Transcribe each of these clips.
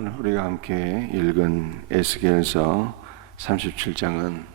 오늘 우리가 함께 읽은 에스겔서 37장은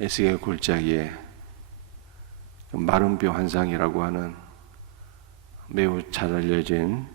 에스겔 골짜기에 마름뼈 환상이라고 하는 매우 잘 알려진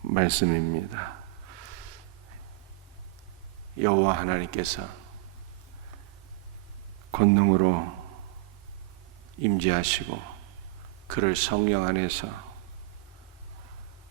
말씀입니다. 여호와 하나님께서 권능으로 임재하시고 그를 성령 안에서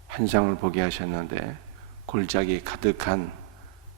환상을 보게 하셨는데 골짜기 가득한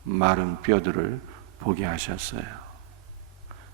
마른 뼈들을 보게 하셨어요.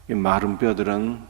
이 마른 뼈들은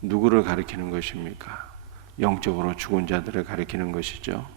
누구를 가리키는 것입니까? 영적으로 죽은 자들을 가리키는 것이죠.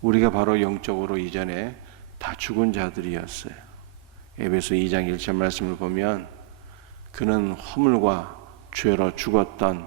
우리가 바로 영적으로 이전에 다 죽은 자들이었어요. 에베소 2장 1절 말씀을 보면 그는 허물과 죄로 죽었던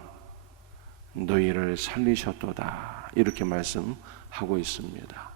너희를 살리셨도다, 이렇게 말씀하고 있습니다.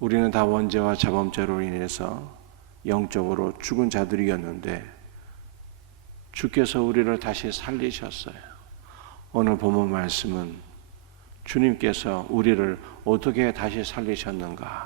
우리는 다 원죄와 자범죄로 인해서 영적으로 죽은 자들이었는데 주께서 우리를 다시 살리셨어요. 오늘 본문 말씀은 주님께서 우리를 어떻게 다시 살리셨는가를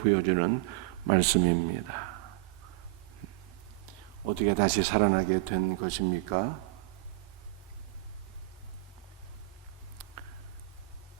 보여주는 말씀입니다. 어떻게 다시 살아나게 된 것입니까?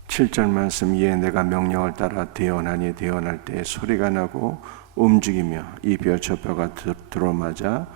7절 말씀, 이에 내가 명령을 따라 대언하니 대언할 때 소리가 나고 움직이며 이 뼈 저 뼈가 들어맞아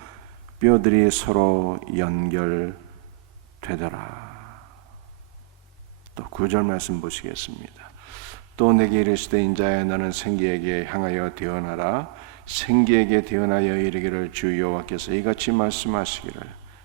뼈들이 서로 연결되더라. 또 9절 말씀 보시겠습니다. 또 내게 이르시되 인자야 너는 생기에게 향하여 대언하라. 생기에게 대언하여 이르기를 주 여호와께서 이같이 말씀하시기를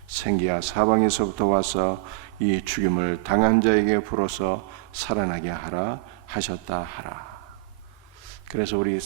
생기야 사방에서부터 와서 이 죽임을 당한 자에게 불어서 살아나게 하라 하셨다 하라. 그래서 우리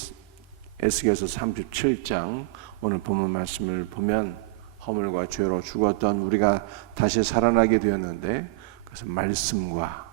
에스겔서 37장 오늘 본문 말씀을 보면 허물과 죄로 죽었던 우리가 다시 살아나게 되었는데 그것은 말씀과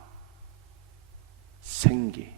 생기,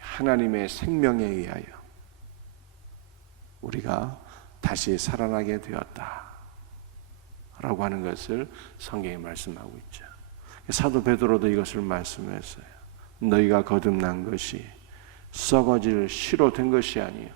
하나님의 생명에 의하여 우리가 다시 살아나게 되었다 라고 하는 것을 성경이 말씀하고 있죠. 사도 베드로도 이것을 말씀했어요. 너희가 거듭난 것이 썩어질 씨로 된 것이 아니요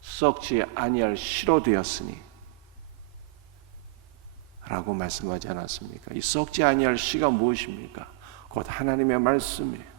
썩지 아니할 씨로 되었으니 라고 말씀하지 않았습니까? 이 썩지 아니할 씨가 무엇입니까? 곧 하나님의 말씀이에요.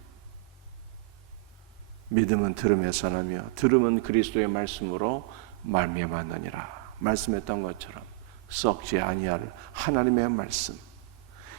믿음은 들음에서 나며 들음은 그리스도의 말씀으로 말미암았느니라 말씀했던 것처럼 썩지 아니할 하나님의 말씀,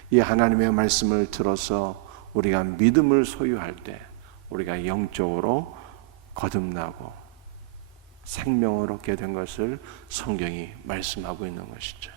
이 하나님의 말씀을 들어서 우리가 믿음을 소유할 때 우리가 영적으로 거듭나고 생명을 얻게 된 것을 성경이 말씀하고 있는 것이죠.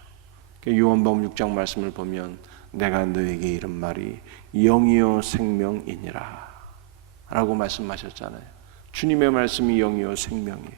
요한복음 6장 말씀을 보면 내가 너에게 이른 말이 영이요 생명이니라 라고 말씀하셨잖아요. 주님의 말씀이 영이요 생명이에요.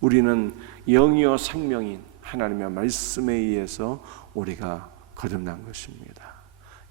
우리는 영이요 생명인 하나님의 말씀에 의해서 우리가 거듭난 것입니다.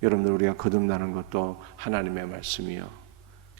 여러분들, 우리가 거듭나는 것도 하나님의 말씀이요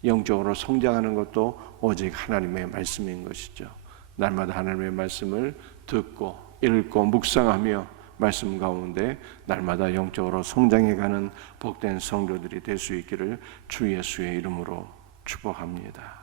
영적으로 성장하는 것도 오직 하나님의 말씀인 것이죠. 날마다 하나님의 말씀을 듣고 읽고 묵상하며 말씀 가운데 날마다 영적으로 성장해가는 복된 성도들이 될 수 있기를 주 예수의 이름으로 축복합니다.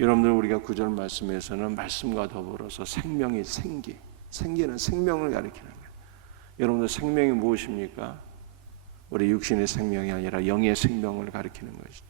여러분들, 우리가 9절 말씀에서는 말씀과 더불어서 생명이 생기는 생명을 가리키는 거예요. 여러분들, 생명이 무엇입니까? 우리 육신의 생명이 아니라 영의 생명을 가리키는 것이죠.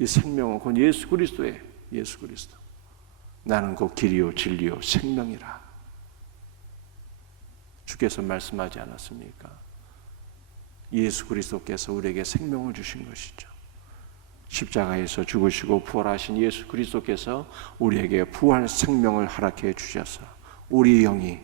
이 생명은 곧 예수 그리스도예요. 예수 그리스도. 나는 곧 길이요 진리요 생명이라. 주께서 말씀하지 않았습니까? 예수 그리스도께서 우리에게 생명을 주신 것이죠. 십자가에서 죽으시고 부활하신 예수 그리스도께서 우리에게 부활 생명을 허락해 주셔서 우리 영이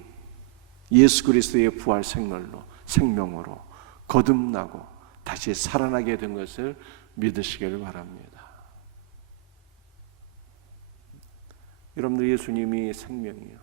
예수 그리스도의 부활 생명으로 거듭나고 다시 살아나게 된 것을 믿으시기를 바랍니다. 여러분들, 예수님이 생명이요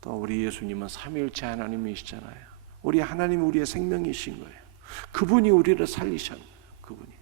또 우리 예수님은 삼위일체 하나님이시잖아요. 우리 하나님이 우리의 생명이신 거예요. 그분이 우리를 살리셨어요. 그분이.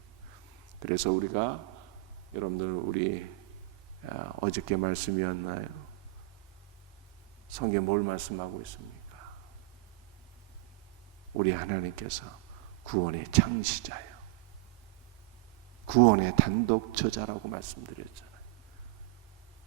그래서 우리가, 여러분들, 우리 어저께 말씀이었나요? 성경에 뭘 말씀하고 있습니까? 우리 하나님께서 구원의 창시자예요. 구원의 단독 저자라고 말씀드렸잖아요.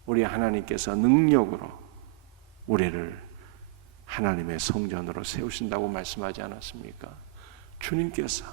우리 하나님께서 능력으로 우리를 하나님의 성전으로 세우신다고 말씀하지 않았습니까? 주님께서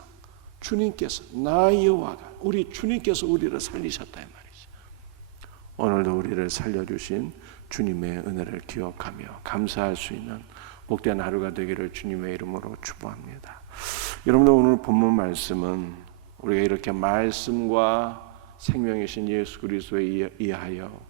나 여호와가 우리 주님께서 우리를 살리셨다 이 말이죠. 오늘도 우리를 살려주신 주님의 은혜를 기억하며 감사할 수 있는 복된 하루가 되기를 주님의 이름으로 축복합니다. 여러분들 오늘 본문 말씀은 우리가 이렇게 말씀과 생명이신 예수 그리스도에 의하여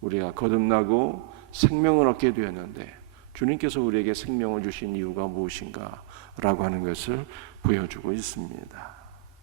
우리가 거듭나고 생명을 얻게 되었는데 주님께서 우리에게 생명을 주신 이유가 무엇인가 라고 하는 것을 보여주고 있습니다.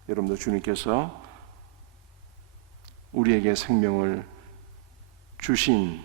여러분들 주님께서 우리에게 생명을 주신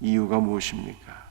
이유가 무엇입니까?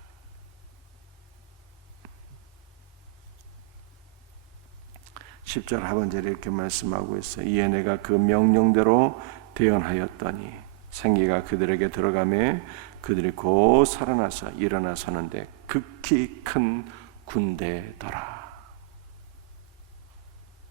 10절 하반절에 이렇게 말씀하고 있어요. 이에 내가 그 명령대로 대언하였더니 생기가 그들에게 들어가매 그들이 곧 살아나서 일어나 서는데 극히 큰 군대더라.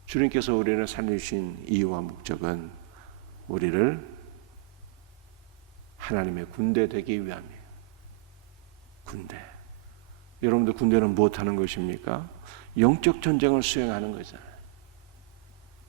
주님께서 우리를 살리신 이유와 목적은 우리를 하나님의 군대 되기 위함이에요. 군대. 여러분들 군대는 무엇하는 것입니까? 영적 전쟁을 수행하는 거잖아요.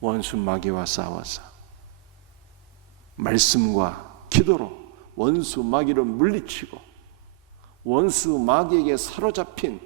원수 마귀와 싸워서 말씀과 기도로 원수 마귀를 물리치고 원수 마귀에게 사로잡힌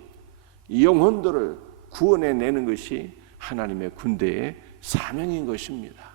영혼들을 구원해내는 것이 하나님의 군대의 사명인 것입니다.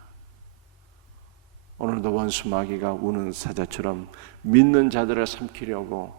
오늘도 원수 마귀가 우는 사자처럼 믿는 자들을 삼키려고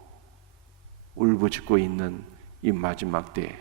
울부짖고 있는 이 마지막 때에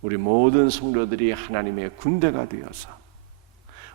우리 모든 성도들이 하나님의 군대가 되어서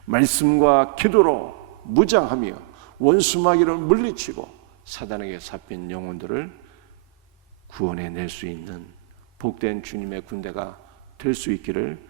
말씀과 기도로 무장하며 원수 마귀를 물리치고 사단에게 잡힌 영혼들을 구원해낼 수 있는 복된 주님의 군대가 될 수 있기를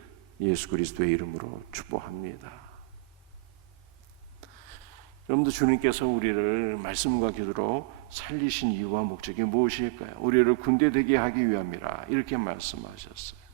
예수 그리스도의 이름으로 축복합니다. 여러분들 주님께서 우리를 말씀과 기도로 살리신 이유와 목적이 무엇일까요? 우리를 군대 되게 하기 위함이라 이렇게 말씀하셨어요.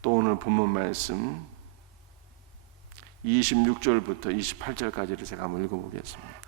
또 오늘 본문 말씀 26절부터 28절까지를 제가 한번 읽어보겠습니다.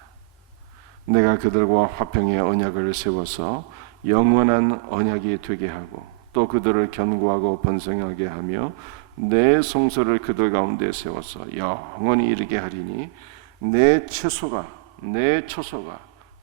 내가 그들과 화평의 언약을 세워서 영원한 언약이 되게 하고 또 그들을 견고하고 번성하게 하며 내 성소를 그들 가운데 세워서 영원히 이르게 하리니 내 처소가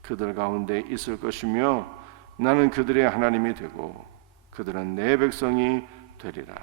그들 가운데 있을 것이며 나는 그들의 하나님이 되고 그들은 내 백성이 되리라.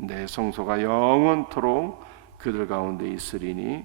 내 성소가 영원토록 그들 가운데 있으리니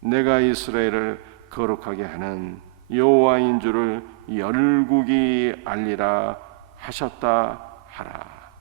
내가 이스라엘을 거룩하게 하는 여호와인 줄을 열국이 알리라 하셨다 하라.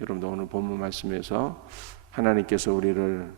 여러분도 오늘 본문 말씀에서 하나님께서 우리를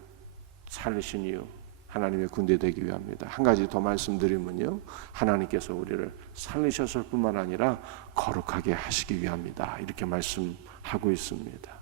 살리신 이유, 하나님의 군대 되기 위함입니다. 한 가지 더 말씀드리면요, 하나님께서 우리를 살리셨을 뿐만 아니라 거룩하게 하시기 위함이다. 이렇게 말씀하고 있습니다.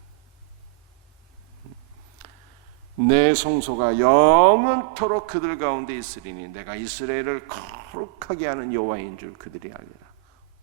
내 성소가 영원토록 그들 가운데 있으리니 내가 이스라엘을 거룩하게 하는 여호와인 줄 그들이 알리라.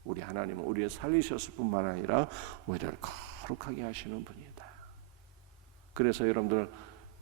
우리 하나님은 우리를 살리셨을 뿐만 아니라 우리를 거룩하게 하시는 분이다. 그래서 여러분들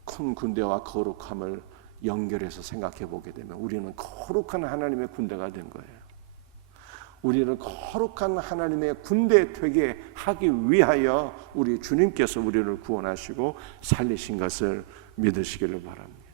큰 군대와 거룩함을 연결해서 생각해 보게 되면 우리는 거룩한 하나님의 군대가 된 거예요. 우리는 거룩한 하나님의 군대 되게 하기 위하여 우리 주님께서 우리를 구원하시고 살리신 것을 믿으시기를 바랍니다.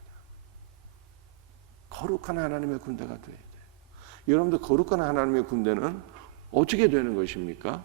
거룩한 하나님의 군대가 되어야 돼요. 여러분들 거룩한 하나님의 군대는 어떻게 되는 것입니까?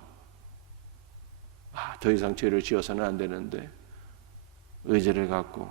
더 이상 죄를 지어서는 안 되는데 의지를 갖고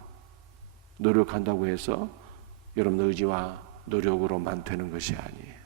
노력한다고 해서 여러분들 의지와 노력으로만 되는 것이 아니에요.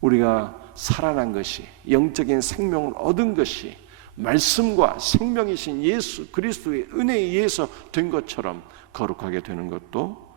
우리가 살아난 것이, 영적인 생명을 얻은 것이 말씀과 생명이신 예수 그리스도의 은혜에 의해서 된 것처럼 거룩하게 되는 것도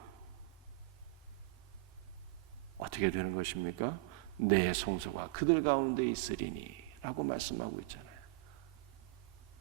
어떻게 되는 것입니까? 내 성소가 그들 가운데 있으리니 라고 말씀하고 있잖아요.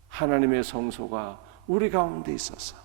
하나님의 성소가 우리 가운데 있어서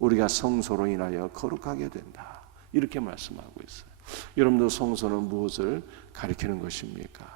우리가 성소로 인하여 거룩하게 된다. 이렇게 말씀하고 있어요. 여러분들 성소는 무엇을 가리키는 것입니까?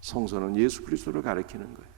성소는 예수 그리스도를 가리키는 거예요.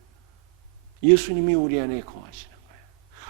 예수님이 우리 안에 거하시는 거예요.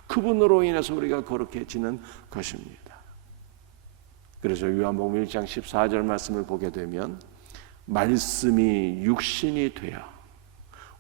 그분으로 인해서 우리가 거룩해지는 것입니다. 그래서 요한복음 1장 14절 말씀을 보게 되면 말씀이 육신이 되어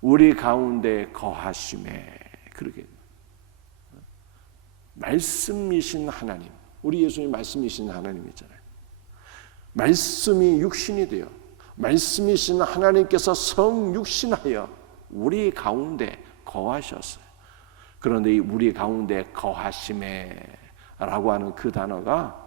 우리 가운데 거하심에, 그러게 말씀이신 하나님, 우리 예수님 말씀이신 하나님이잖아요. 말씀이 육신이 되어 말씀이신 하나님께서 성육신하여 우리 가운데 거하셨어요. 그런데 이 우리 가운데 거하심에 라고 하는 그 단어가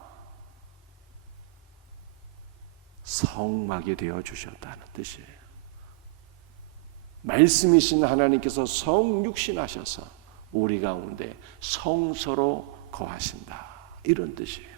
성막이 되어 주셨다는 뜻이에요. 말씀이신 하나님께서 성육신하셔서 우리 가운데 성소로 거하신다, 이런 뜻이에요.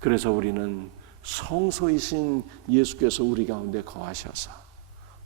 그래서 우리는 성소이신 예수께서 우리 가운데 거하셔서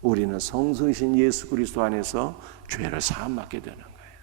우리는 성소이신 예수 그리스도 안에서 죄를 사함받게 되는 거예요.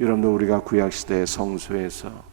여러분도 우리가 구약시대의 성소에서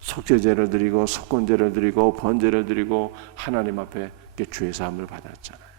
속죄제를 드리고 속건제를 드리고 번제를 드리고 하나님 앞에 죄사함을 받았잖아요.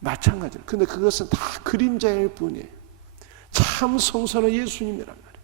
마찬가지로. 근데 그것은 다 그림자일 뿐이에요. 참 성소는 예수님이란 말이에요.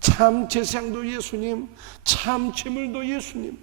참 제사장도 예수님, 참 제물도 예수님.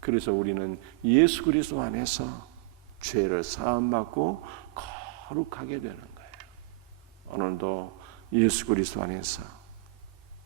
그래서 우리는 예수 그리스도 안에서 죄를 사함받고 거룩하게 되는 거예요. 오늘도 예수 그리스도 안에서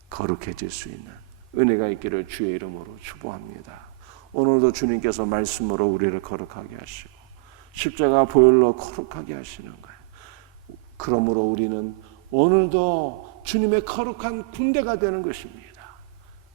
거룩해질 수 있는 은혜가 있기를 주의 이름으로 축복합니다. 오늘도 주님께서 말씀으로 우리를 거룩하게 하시고 십자가 보혈로 거룩하게 하시는 거예요. 그러므로 우리는 오늘도 주님의 거룩한 군대가 되는 것입니다.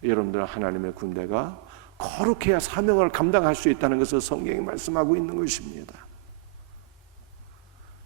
여러분들, 하나님의 군대가 거룩해야 사명을 감당할 수 있다는 것을 성경이 말씀하고 있는 것입니다.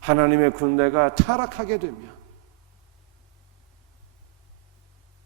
하나님의 군대가 타락하게 되면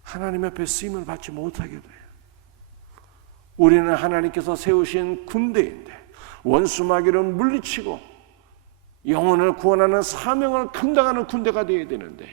하나님 앞에 쓰임을 받지 못하게 돼요. 우리는 하나님께서 세우신 군대인데 원수 마귀를 물리치고 영혼을 구원하는 사명을 감당하는 군대가 되어야 되는데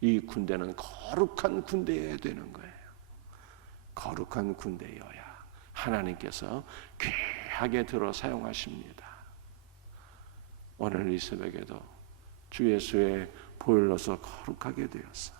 이 군대는 거룩한 군대여야 되는 거예요. 거룩한 군대여야 하나님께서 귀하게 들어 사용하십니다. 오늘 이 새벽에도 주 예수의 보혈로서 거룩하게 되었어.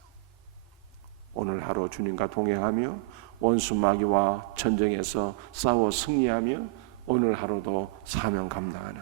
오늘 하루 주님과 동행하며 원수 마귀와 전쟁에서 싸워 승리하며 오늘 하루도 사명 감당하는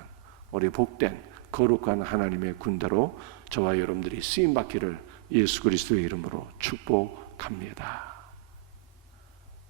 우리 복된 거룩한 하나님의 군대로 저와 여러분들이 쓰임받기를 예수 그리스도의 이름으로 축복합니다.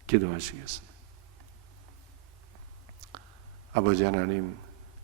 기도하시겠습니다. 아버지 하나님,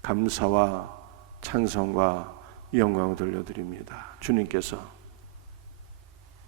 감사와 찬송과 영광을 돌려드립니다. 주님께서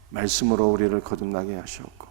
말씀으로 우리를 거듭나게 하셨고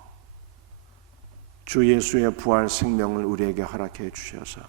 주 예수의 부활 생명을 우리에게 허락해 주셔서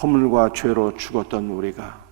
허물과 죄로 죽었던 우리가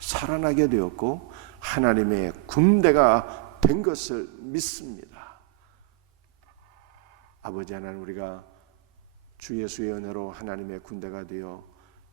살아나게 되었고 하나님의 군대가 된 것을 믿습니다. 아버지 하나님, 우리가 주 예수의 은혜로 하나님의 군대가 되어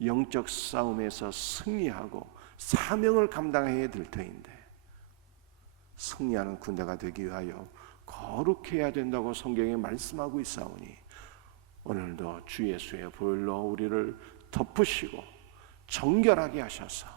영적 싸움에서 승리하고 사명을 감당해야 될 터인데 승리하는 군대가 되기 위하여 거룩해야 된다고 성경에 말씀하고 있사오니 오늘도 주 예수의 보혈로 우리를 덮으시고 정결하게 하셔서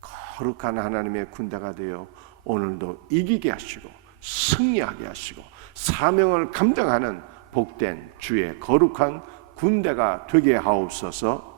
거룩한 하나님의 군대가 되어 오늘도 이기게 하시고 승리하게 하시고 사명을 감당하는 복된 주의 거룩한 군대가 되게 하옵소서.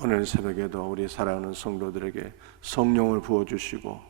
오늘 새벽에도 우리 사랑하는 성도들에게 성령을 부어주시고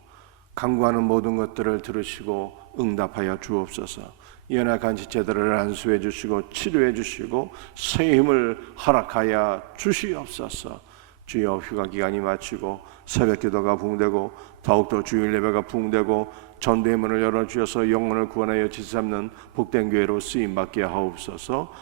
간구하는 모든 것들을 들으시고 응답하여 주옵소서. 연약한 지체들을 안수해 주시고 치료해 주시고 새 힘을 허락하여 주시옵소서. 주여, 휴가 기간이 마치고 새벽 기도가 부흥되고 더욱더 주일 예배가 부흥되고 전도의 문을 열어주셔서 영혼을 구원하여 지삼는 복된 교회로 쓰임받게 하옵소서.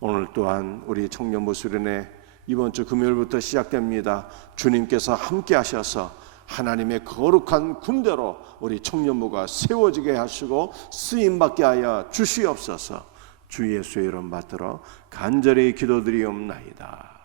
오늘 또한 우리 청년부 수련회 이번 주 금요일부터 시작됩니다. 주님께서 함께 하셔서 하나님의 거룩한 군대로 우리 청년부가 세워지게 하시고 쓰임받게 하여 주시옵소서. 주 예수의 이름 받들어 간절히 기도드리옵나이다.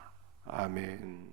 아멘.